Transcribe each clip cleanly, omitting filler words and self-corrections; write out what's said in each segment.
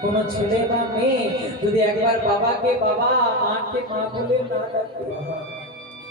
কোন ছেলে বা মেয়ে যদি একবার বাবাকে বাবা মাকে মা বলে না ডাকে,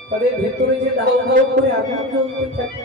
তাদের ভেতরে যে দাউ দাউ করে আগুন জ্বলতে থাকে।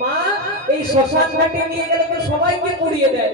মা এই শ্মশান ঘাটে নিয়ে গেলে তো সবাইকে পুড়িয়ে দেয়,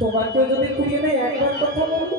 তোমাকেও যদি পুড়িয়ে দেয় একবার কথা বলো।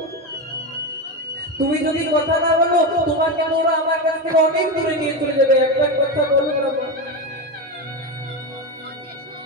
তুমি যদি কথা না বলো তোমাকে ওরা আমার কাছ থেকে অনেক দূরে নিয়ে চলে যাবে, একবার কথা বলো না।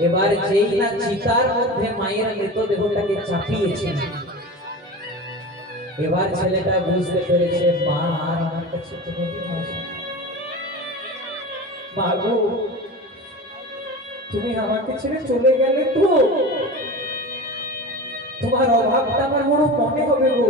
এবার যেই না চিতার মধ্যে মায়ের মৃতদেহটাকে চাপিয়েছে, এবার ছেলেটা বুঝতে পেরেছে মা আর আমার কাছে কোনোদিন আসে না। মা গো, তুমি আমাকে ছেড়ে চলে গেলে তো তোমার অভাবটা আমার বড় মনে হবে গো।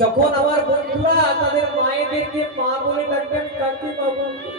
যখন আমার বন্ধুরা তাদের মায়েদেরকে মা বলে ডাকবেন, কাকে মা বলবো,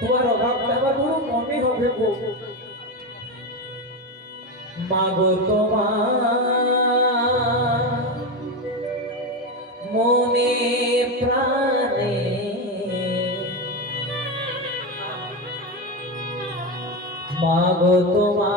তোমার অভাবটা আমার বড় মনে হবে গো। মা গো তোমার মনে প্রাণে মা গো তোমার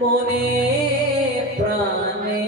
মনে প্রাণে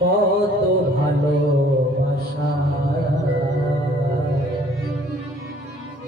কত ভালোবাসা,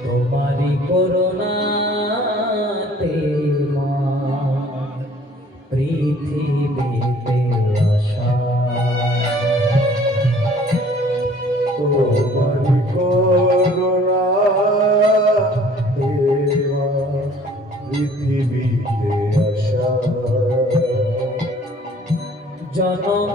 তোমারই করুণাতে মা পৃথিবীতে আসা। তোমারই করুণাতে মা পৃথিবীতে আসা। জনম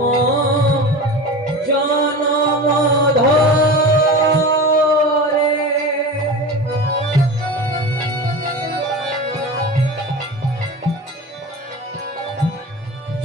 জনম ধরে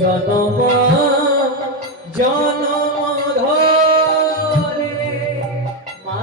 জনম জনম ধরে মা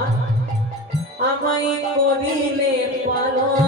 আমায় করিলে পালন,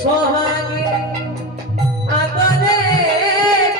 সোহাগে আদরে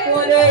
করে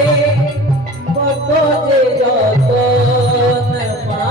কত যে যতন মা,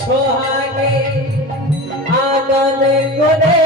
সোহাগে আদরে করে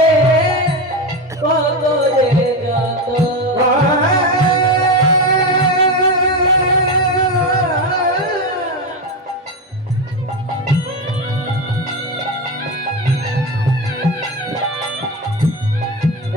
কত যে যতন।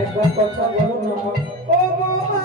একবার কথা বলো না মা। ও গো মা,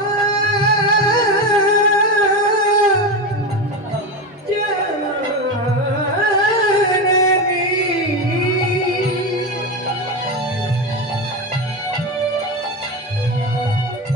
জাননী।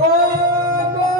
ও গো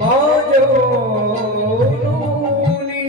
মা, মজনুনি।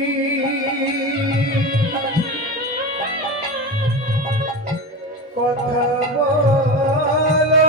কথা বলো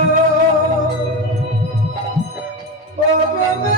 ভগবানী,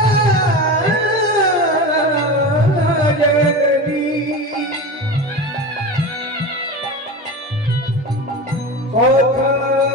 কথা বলো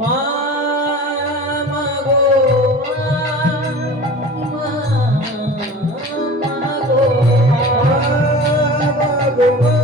মা। মা গো মা,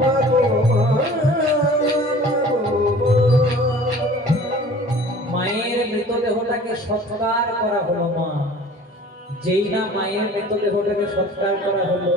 মা গো মা, মায়ের মৃতদেহটাকে সৎকার করা হলো মা। যেই না মায়ের মৃতদেহটাকে সৎকার করা হলো,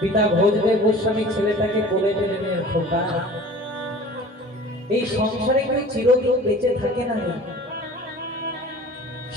পিতা ভোজদেব গোস্বামী ছেলেটাকে বলে দিলেন, খোকা এই সংসারে কেউ চিরদিন বেঁচে থাকে না,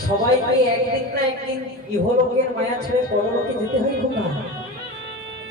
সবাইকে একদিন না একদিন ইহলোকের মায়া ছেড়ে পরলোকে যেতে হয় খোকা।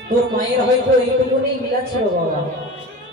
তোর মায়ের হয়তো এইটুকুনি মিলা ছিল বাবা,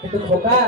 কিন্তু খোকা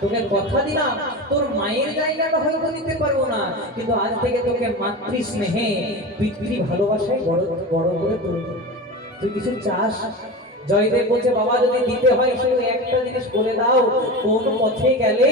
তোকে কথা দিলাম তোর মায়ের জায়গাটা হয়তো নিতে পারবো না, কিন্তু আজ থেকে তোকে মাতৃ স্নেহে পিতৃ ভালোবাসায় বড় বড় করে তুলবো। তুই কিছু চাস? জয়দেব বলছে বাবা যদি দিতে হয় শুধু একটা জিনিস বলে দাও, কোন পথে গেলে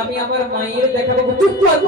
আমি আমার মায়ের দেখা পাবো। চুপ কর।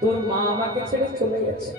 তোর মা আমাকে ছেড়ে চলে গেছে,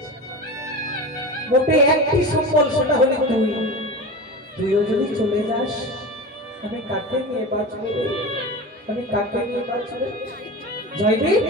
মোটে একটি সম্বল, সেটা হলে তুই। তুইও যদি চলে যাস আমি কাকে নিয়ে বাঁচবো রে? আমি কাকে নিয়ে বাঁচবো? জয়দেব,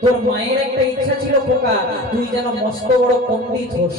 তোর মায়ের একটা ইচ্ছা ছিল খোকা, তুই যেন মস্ত বড় পণ্ডিত হোস,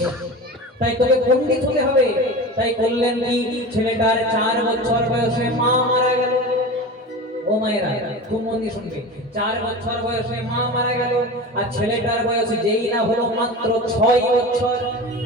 তাই তোকে পণ্ডিত হতে হবে। তাই করলেন কি, ছেলেটার 4 বছর বয়সে মা মারা গেল। ও মায়েরা খুব মন দিয়ে শুনবে, 4 বছর বয়সে মা মারা গেল, আর ছেলেটার বয়স যেই না হলো মাত্র 6 বছর,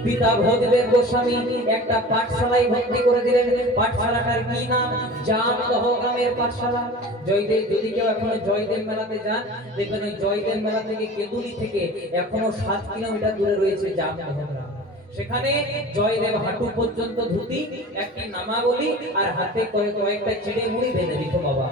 পিতা ভোজদেব গোস্বামী একটা পাঠশালায় ভর্তি করে দিলেন। পাঠশালাটার কি নাম? জামদহ গ্রামের পাঠশালা। জয়দেব, যদি কেউ এখনো জয়দেব মেলাতে যান, দেখবেন ওই জয়দেব মেলা থেকে কেতুলি থেকে এখনো 7 কিলোমিটার দূরে রয়েছে জামদহ গ্রাম। সেখানে জয়দেব হাঁটু পর্যন্ত ধুতি, একটি নামাবলী আর হাতে কয়েকটা ছেড়ে মুড়ি বেঁধে দিত। বাবা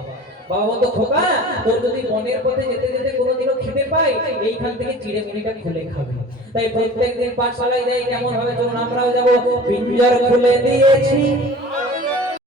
বাবা বলতো, খোকা তোর যদি বনের পথে যেতে যেতে কোনোদিনও খিদে পায়, এইখান থেকে চিড়ে মুড়িটা খুলে খাবে। তাই প্রত্যেকদিন পাঠশালায় যাই, কেমন ভাবে চলুন আমরাও যাবো। পিঞ্জর খুলে দিয়েছি